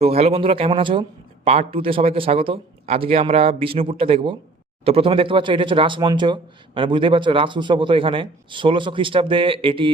তো হ্যালো বন্ধুরা, কেমন আছো? পার্ট টুতে সবাইকে স্বাগত। আজকে আমরা বিষ্ণুপুরটা দেখব। তো প্রথমে দেখতে পাচ্ছ, এটা হচ্ছে রাসমঞ্চ। মানে বুঝতেই পারছো, রাস উৎসব হতো এখানে। 1600 খ্রিস্টাব্দে এটি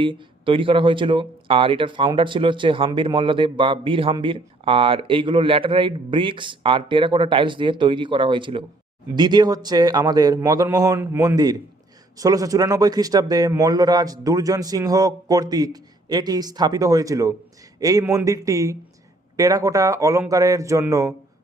তৈরি করা হয়েছিল। আর এটার ফাউন্ডার ছিল হচ্ছে হাম্বির মল্লদেব বা বীর হাম্বির। আর এইগুলো ল্যাটেরাইট ব্রিক্স আর টেরাকোটা টাইলস দিয়ে তৈরি করা হয়েছিল। দ্বিতীয় হচ্ছে আমাদের মদনমোহন মন্দির। 1694 খ্রিস্টাব্দে মল্লরাজ দুর্জন সিংহ কর্তৃক এটি স্থাপিত হয়েছিল। এই মন্দিরটি টেরাকোটা অলঙ্কারের জন্য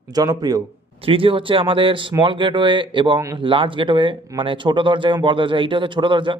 জনপ্রিয়। তৃতীয় হচ্ছে আমাদের স্মল গেটওয়ে এবং লার্জ গেটওয়ে, মানে ছোট দরজা এবং বড় দরজা। এইটা হচ্ছে ছোট দরজা,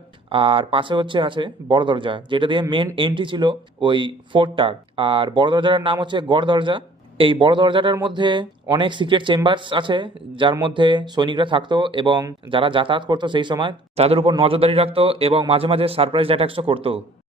আর পাশে আছে বড় দরজা, যেটা দিয়ে মেন এন্ট্রি ছিল ওই ফোর্টটার। আর বড় দরজাটার নাম হচ্ছে গড় দরজা। এই বড় দরজাটার মধ্যে অনেক সিক্রেট চেম্বার্স আছে, যার মধ্যে সৈনিকরা থাকতো এবং যারা যাতায়াত করতো সেই সময় তাদের উপর নজরদারি রাখতো এবং মাঝে মাঝে সারপ্রাইজ অ্যাটাকসও করতো।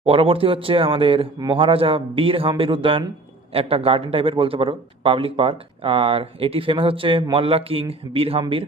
পরবর্তী হচ্ছে আমাদের মহারাজা বীর হাম্বির উদ্যান, একটা গার্ডেন টাইপের বলতে পারো, পাবলিক পার্ক। আর এটি ফেমাস হচ্ছে মল্লা কিং বীর হাম্বির,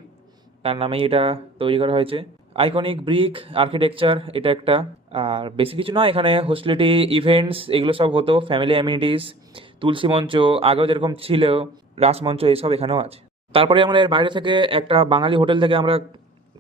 তার নামেই এটা তৈরি করা হয়েছে। আইকনিক ব্রিক আর্কিটেকচার এটা একটা। আর বেশি কিছু নয়, এখানে হোস্টিলিটি ইভেন্টস এগুলো সব হতো, ফ্যামিলি অ্যামিনিটিস, তুলসী মঞ্চ আগেও যেরকম ছিল, রাসমঞ্চ এইসব এখানেও আছে। তারপরে আমরা এর বাইরে থেকে একটা বাঙালি হোটেল থেকে আমরা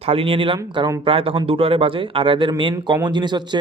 থালি নিয়ে নিলাম, কারণ প্রায় তখন 2টো বাজে। আর এদের মেন কমন জিনিস হচ্ছে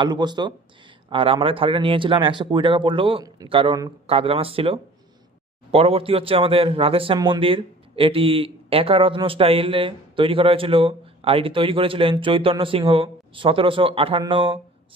আলু পোস্ত। আর আমরা থালিটা নিয়েছিলাম 120 টাকা পড়লো, কারণ কাতলা মাছ ছিল। পরবর্তী হচ্ছে আমাদের রাধেশ্যাম মন্দির। এটি একারত্ন স্টাইলে তৈরি করা হয়েছিল। আর এটি তৈরি করেছিলেন চৈতন্য সিংহ। 1758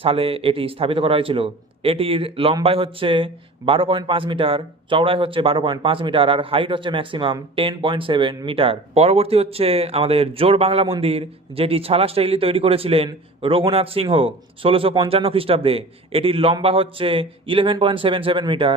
সালে এটি স্থাপিত করা হয়েছিল। এটির লম্বায় হচ্ছে 12.5 মিটার, চওড়ায় হচ্ছে 12.5 মিটার, আর হাইট হচ্ছে ম্যাক্সিমাম 10.7 মিটার। পরবর্তী হচ্ছে আমাদের জোর বাংলা মন্দির, যেটি ছালা স্টাইলে তৈরি করেছিলেন রঘুনাথ সিংহ 1655 খ্রিস্টাব্দে। এটির লম্বা হচ্ছে 11.77 মিটার,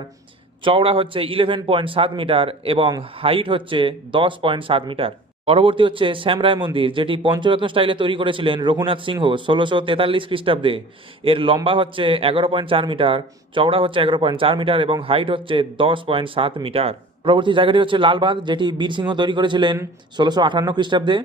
চওড়া হচ্ছে 11.7 মিটার এবং হাইট হচ্ছে 10.7 মিটার। পরবর্তী হচ্ছে শ্যামরায় মন্দির, যেটি পঞ্চরত্ন স্টাইলে তৈরি করেছিলেন রঘুনাথ সিংহ 1643 খ্রিস্টাব্দে। এর লম্বা হচ্ছে 11.4 মিটার, চওড়া হচ্ছে 11.4 মিটার এবং হাইট হচ্ছে 10.7 মিটার। পরবর্তী জায়গাটি হচ্ছে লালবাঁধ, যেটি বীর সিংহ তৈরি করেছিলেন 1658 খ্রিস্টাব্দে।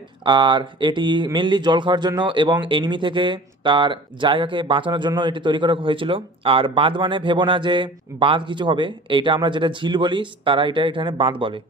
আর এটি মেনলি জল খাওয়ার জন্য এবং এনিমি থেকে তার জায়গাকে বাঁচানোর জন্য এটি তৈরি করা হয়েছিল। আর বাঁধ মানে ভেবো না যে বাঁধ কিছু হবে, এইটা আমরা যেটা ঝিল বলি তারা এটা এখানে বাঁধ বলে।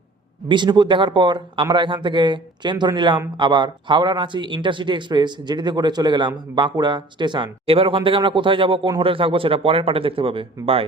বিষ্ণুপুর দেখার পর আমরা এখান থেকে ট্রেন ধরে নিলাম আবার হাওড়া রাঁচি ইন্টারসিটি এক্সপ্রেস, যেটিতে করে চলে গেলাম বাঁকুড়া স্টেশন। এবার ওখান থেকে আমরা কোথায় যাব, কোন হোটেল থাকবো, সেটা পরের পার্টে দেখতে পাবে। বাই।